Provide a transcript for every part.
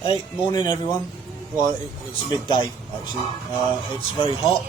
Hey, morning everyone. Well, it's midday actually. It's very hot,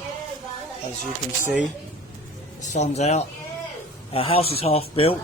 as you can see. The sun's out. Our house is half built.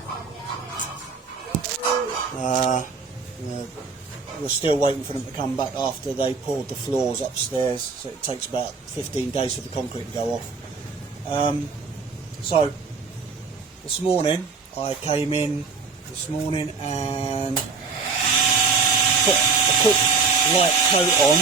We're still waiting for them to come back after they poured the floors upstairs, so it takes about 15 days for the concrete to go off. So this morning I came in and put a quick light coat on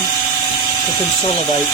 to consolidate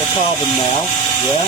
the carbon now, yeah?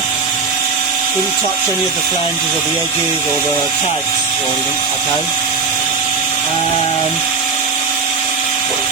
Didn't touch any of the flanges or the edges or the tags or anything, okay?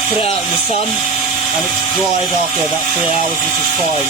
Put it out in the sun and it's dried after about 3 hours, which is fine.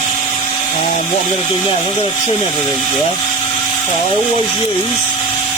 And what I'm going to do now is I'm going to trim everything, yeah? So I always use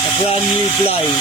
a brand new blade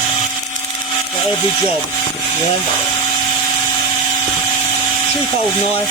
for every job, yeah? Cheap old knife,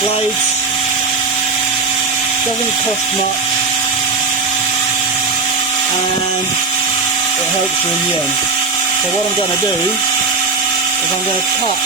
blades, doesn't cost much, and it helps you in the end. So what I'm going to do is I'm going to cut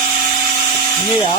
near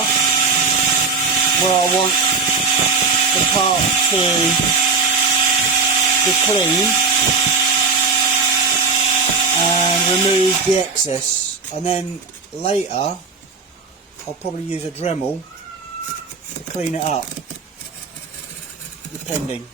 where I want the part to be clean and remove the excess, and then later I'll probably use a Dremel to clean it up, depending.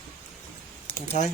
Okay,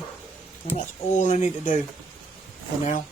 and that's all I need to do for now.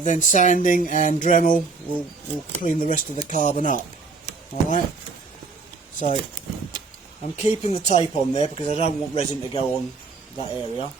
Then sanding and Dremel will clean the rest of the carbon up. Alright, so I'm keeping the tape on there because I don't want resin to go on that area,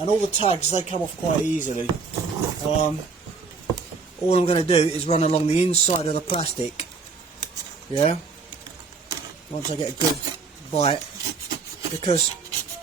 and all the tags, they come off quite easily. All I'm going to do is run along the inside of the plastic, yeah, once I get a good bite, because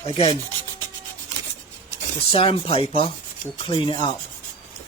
again the sandpaper will clean it up,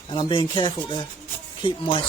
and I'm being careful to keep my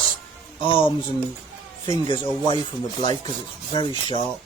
arms and fingers away from the blade because it's very sharp,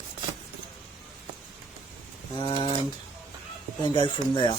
and then go from there.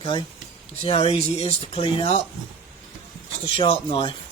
Okay, you see how easy it is to clean it up? Just a sharp knife.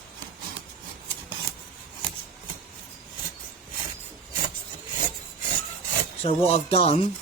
So what I've done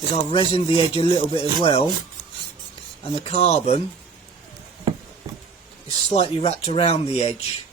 is I've resined the edge a little bit as well, and the carbon is slightly wrapped around the edge,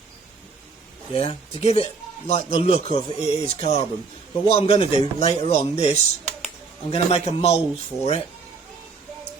yeah, to give it like the look of it is carbon. But what I'm going to do later on, I'm going to make a mould for it,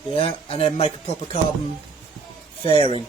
yeah, and then make a proper carbon fairing.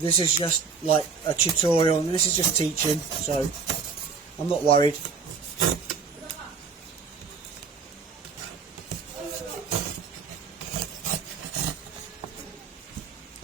This is just like a tutorial, and this is just teaching, so I'm not worried.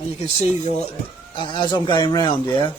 And you can see as I'm going round here,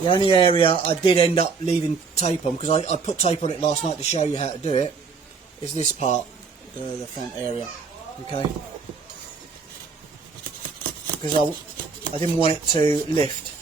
the only area I did end up leaving tape on, because I put tape on it last night to show you how to do it, is this part, the front area, okay? Because I didn't want it to lift.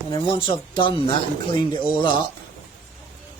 And then once I've done that and cleaned it all up,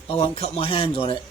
I won't cut my hands on it.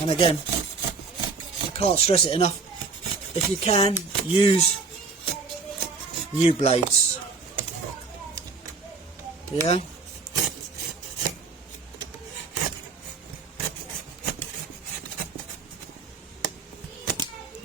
And again, I can't stress it enough, if you can, use new blades, yeah.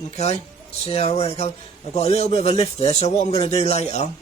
Okay, see how it comes? I've got a little bit of a lift there, so what I'm going to do later,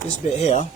this bit here,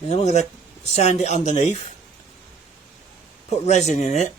and then I'm going to sand it underneath, put resin in it,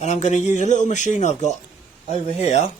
and I'm going to use a little machine I've got over here.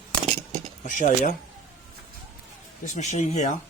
I'll show you. This machine here.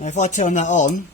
Now if I turn that on,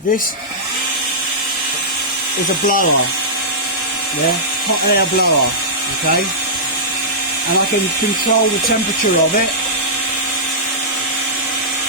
this is a blower, yeah, hot air blower, okay, and I can control the temperature of it,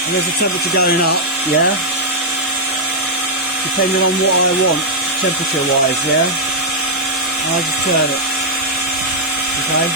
and there's the temperature going up, yeah, depending on what I want temperature wise, yeah, and I just turn it, okay.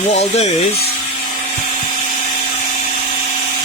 And what I'll do is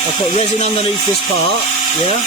I'll put resin underneath this part, yeah.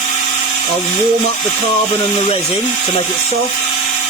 I'll warm up the carbon and the resin to make it soft,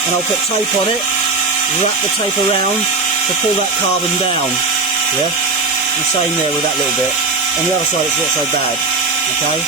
and I'll put tape on it, wrap the tape around to pull that carbon down, yeah. And same there with that little bit. On the other side it's not so bad, okay.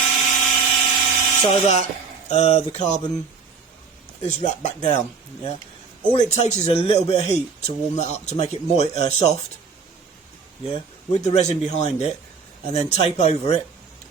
So that the carbon is wrapped back down, yeah. All it takes is a little bit of heat to warm that up to make it soft, yeah, with the resin behind it, and then tape over it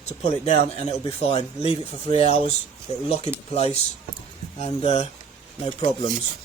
to pull it down, and it'll be fine. Leave it for 3 hours, it'll lock into place, and no problems.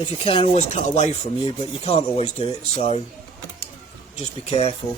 If you can, always cut away from you, but you can't always do it, so just be careful.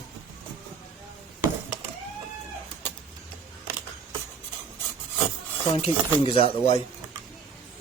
Try and keep your fingers out of the way.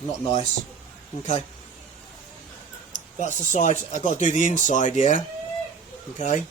Not nice. Okay. That's the side. I've got to do the inside, yeah. Okay.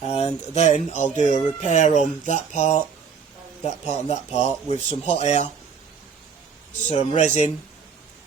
And then I'll do a repair on that part, and that part with some hot air, some resin,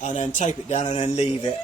and then tape it down and then leave it.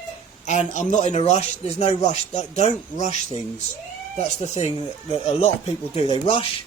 And I'm not in a rush. There's no rush. Don't rush things. That's the thing that a lot of people do. They rush,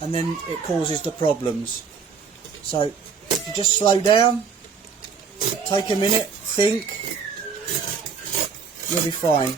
and then it causes the problems. So if you just slow down, take a minute, think, you'll be fine.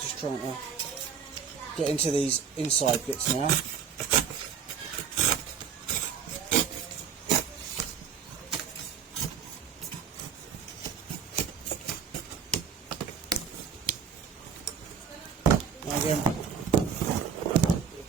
Just trying to get into these inside bits now.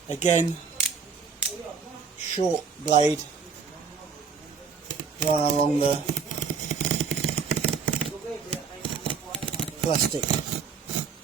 Again, short blade run along the plastic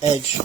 edge.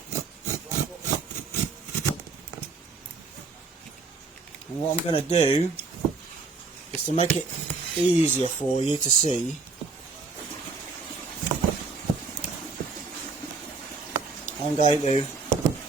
And what I'm going to do is to make it easier for you to see. I'm going to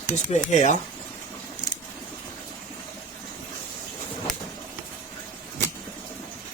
this bit here.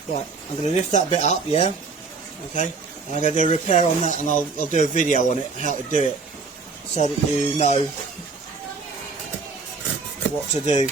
Right, I'm going to lift that bit up, yeah, okay, and I'm going to do a repair on that, and I'll do a video on it, how to do it, so that you know what to do.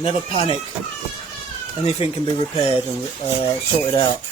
Never panic, anything can be repaired and sorted out.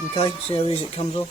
Okay, see how easy it comes off?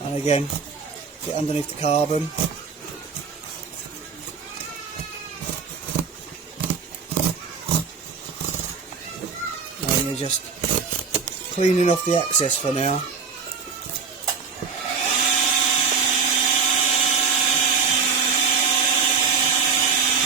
And again, get underneath the carbon. And you're just cleaning off the excess for now.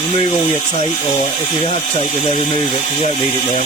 Remove all your tape, or if you have tape then remove it because you won't need it now.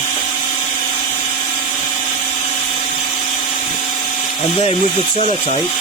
And then with the sellotape,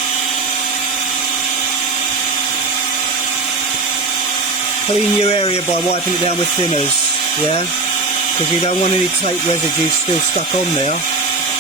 clean your area by wiping it down with thinners, yeah? Because you don't want any tape residue still stuck on there.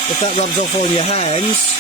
If that rubs off on your hands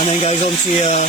and then goes onto your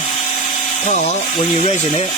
part when you resin it,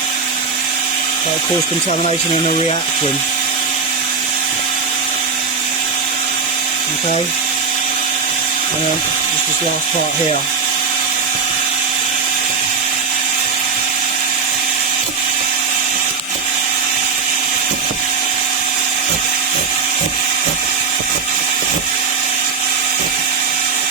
that will cause contamination in a reaction. Okay, and then just this last part here.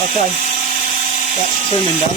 Okay, that's trimming done.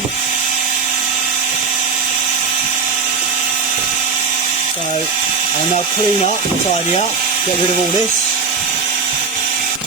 So I'll now clean up, tidy up, get rid of all this,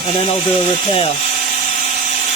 and then I'll do a repair.